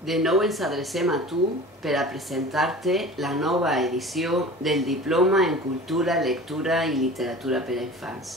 De nou ens adrecem a tu per a presentar-te la nova edició del Diploma en Cultura, Lectura i Literatura per a Infants.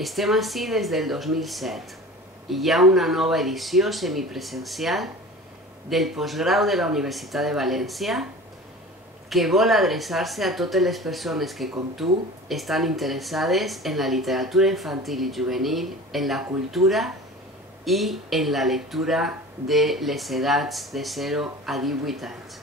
Estem ací des del 2007 i hi ha una nova edició semipresencial del postgrau de la Universitat de València que vol adreçar-se a totes les persones que, com tu, estan interessades en la literatura infantil i juvenil, en la cultura i en la lectura de les edats de 0 a 18 anys.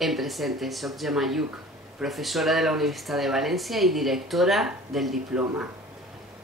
Em presente, soc Gemma Lluc, professora de la Universitat de València i directora del diploma.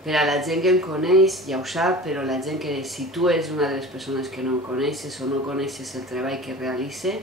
Per a la gent que em coneix ja ho sap, però la gent que, si tu ets una de les persones que no em coneixes o no coneixes el treball que realitze,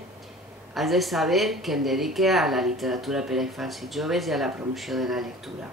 has de saber que em dedique a la literatura per a infants i joves i a la promoció de la lectura.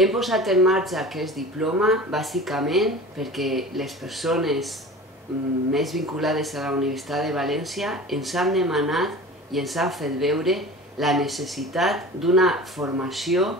Hem posat en marxa aquest diploma bàsicament perquè les persones més vinculades a la Universitat de València ens han demanat i ens han fet veure la necessitat d'una formació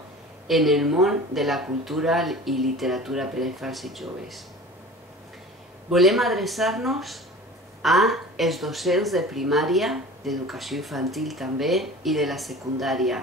en el món de la cultura i literatura per a infants i joves. Volem adreçar-nos als docents de primària, d'educació infantil també, i de la secundària.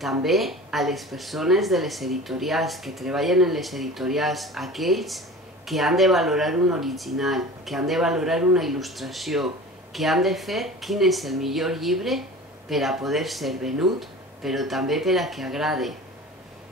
També a les persones de les editorials, que treballen en les editorials, aquells que han de valorar un original, que han de valorar una il·lustració, que han de fer quin és el millor llibre per a poder ser venut, però també per a que agrade.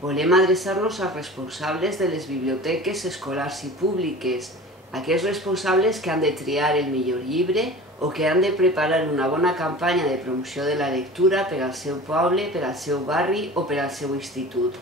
Volem adreçar-nos als responsables de les biblioteques escolars i públiques, aquests responsables que han de triar el millor llibre o que han de preparar una bona campanya de promoció de la lectura per al seu poble, per al seu barri o per al seu institut.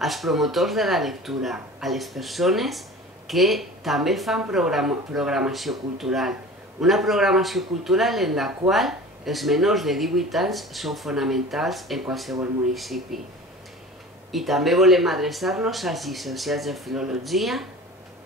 Als promotors de la lectura, a les persones que també fan programació cultural. Una programació cultural en la qual els menors de 18 anys són fonamentals en qualsevol municipi. I també volem adreçar-nos als llicenciats de filologia,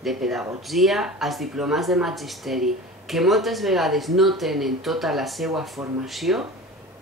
de pedagogia, als diplomats de magisteri, que moltes vegades no tenen tota la seva formació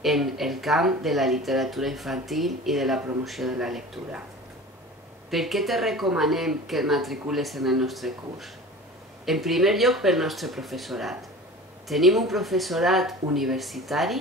en el camp de la literatura infantil i de la promoció de la lectura. Per què te recomanem que et matricules en el nostre curs? En primer lloc, pel nostre professorat. Tenim un professorat universitari,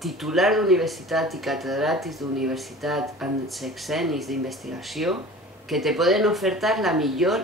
titular d'universitat i catedràtics d'universitat amb sexennis d'investigació, que te poden ofertar la millor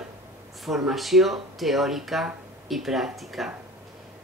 formació teòrica i pràctica.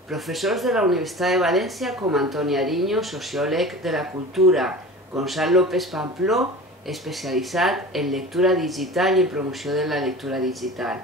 Professors de la Universitat de València com Antoni Ariño, sociòleg de la cultura, Gonçal López Pampló, especialitzat en lectura digital i en promoció de la lectura digital.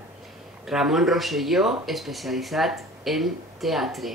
Ramon Rosselló, especialitzat en teatre.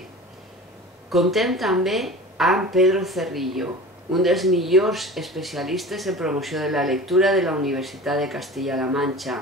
Comptem també amb Pedro Cerrillo, un dels millors especialistes en promoció de la lectura de la Universitat de Castilla-La Manxa.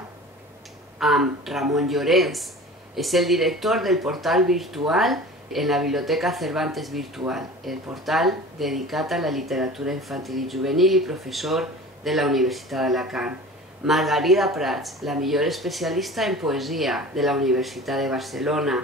Amb Ramon Llorens, és el director del portal virtual en la Biblioteca Cervantes Virtual, el portal dedicat a la literatura infantil i juvenil i professor de la Universitat d'Alacant. Margarida Prats, la millor especialista en poesia de la Universitat de Barcelona.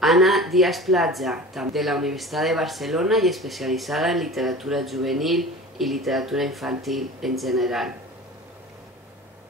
Anna Díaz Platja, també de la Universitat de Barcelona i especialitzada en literatura juvenil i literatura infantil en general.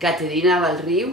Caterina Valriu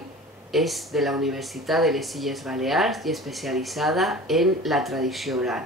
és de la Universitat de les Illes Balears i especialitzada en la tradició oral.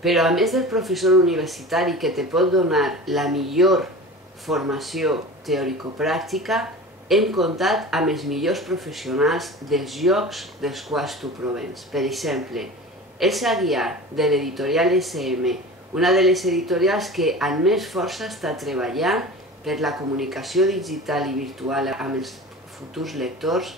Però a més del professor universitari que te pot donar la millor formació teòrico-pràctica, hem comptat amb els millors professionals dels llocs dels quals tu provens. Per exemple, Elsa Aguiar, de l'editorial SM, una de les editorials que amb més força està treballant per la comunicació digital i virtual amb els futurs lectors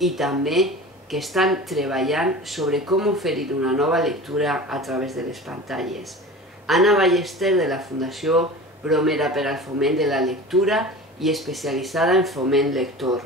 i també que estan treballant sobre com oferir una nova lectura a través de les pantalles. Anna Ballester, de la Fundació Bromera per al Foment de la Lectura i especialitzada en foment lector.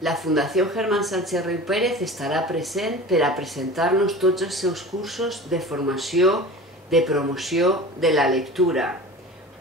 La Fundació Germán Sánchez Riu Pérez estarà present per a presentar-nos tots els seus cursos de formació de promoció de la lectura.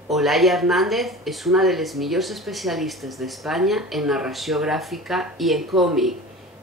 Olaya Hernández és una de les millors especialistes d'Espanya en narració gràfica i en còmic,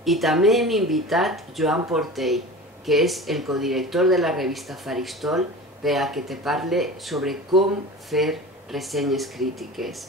i també hem invitat Joan Portell, que és el codirector de la revista Faristol, per a que te parle sobre com fer ressenyes crítiques.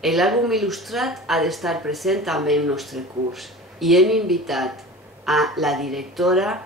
L'àlbum il·lustrat ha d'estar present també en el nostre curs i hem invitat a la directora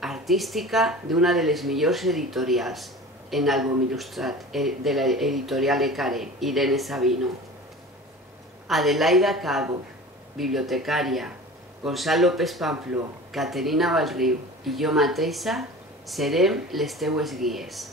artística d'una de les millors editorials en àlbum il·lustrat, de l'editorial Ecaré, Irene Sabino. Adelaida Cabo, bibliotecària, Gonçalo López Pampló, Caterina Valriu i jo mateixa serem les teues guies.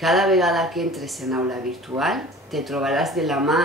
Cada vegada que entres en aula virtual te trobaràs de la mà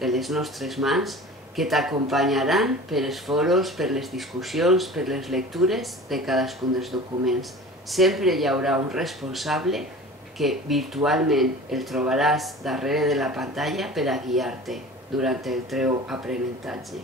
de les nostres mans que t'acompanyaran per els foros, per les discussions, per les lectures de cadascun dels documents. Sempre hi haurà un responsable que virtualment el trobaràs darrere de la pantalla per a guiar-te durant el teu aprenentatge.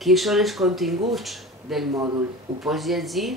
Quins són els continguts del mòdul? Ho pots llegir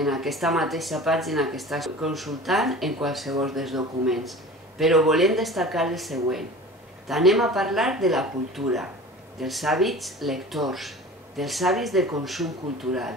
en aquesta mateixa pàgina que estàs consultant en qualsevol dels documents, però volem destacar el següent. T'anem a parlar de la cultura, dels hàbits lectors, dels hàbits de consum cultural.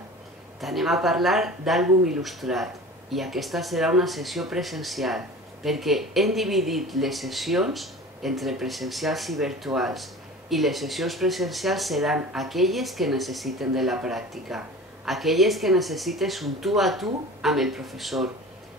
T'anem a parlar d'àlbum il·lustrat i aquesta serà una sessió presencial perquè hem dividit les sessions entre presencials i virtuals i les sessions presencials seran aquelles que necessiten de la pràctica, aquelles que necessites un tu a tu amb el professor,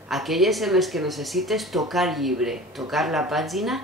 aquelles en les que necessites tocar llibre, tocar la pàgina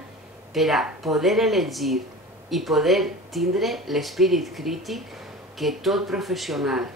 per a poder elegir i poder tindre l'espírit crític que tot professional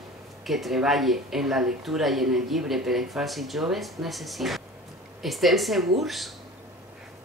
que treballe en la lectura i en el llibre per a infants i joves necessita. Estem segurs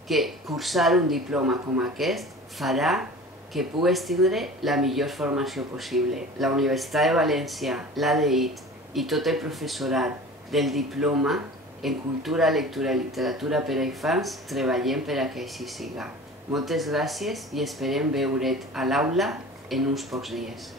que cursar un diploma com aquest farà que pugues tindre la millor formació possible. La Universitat de València, l'ADIT i tot el professorat del diploma en cultura, lectura i literatura per a infants treballem per a que així siga. Moltes gràcies i esperem veure't a l'aula en uns pocs dies.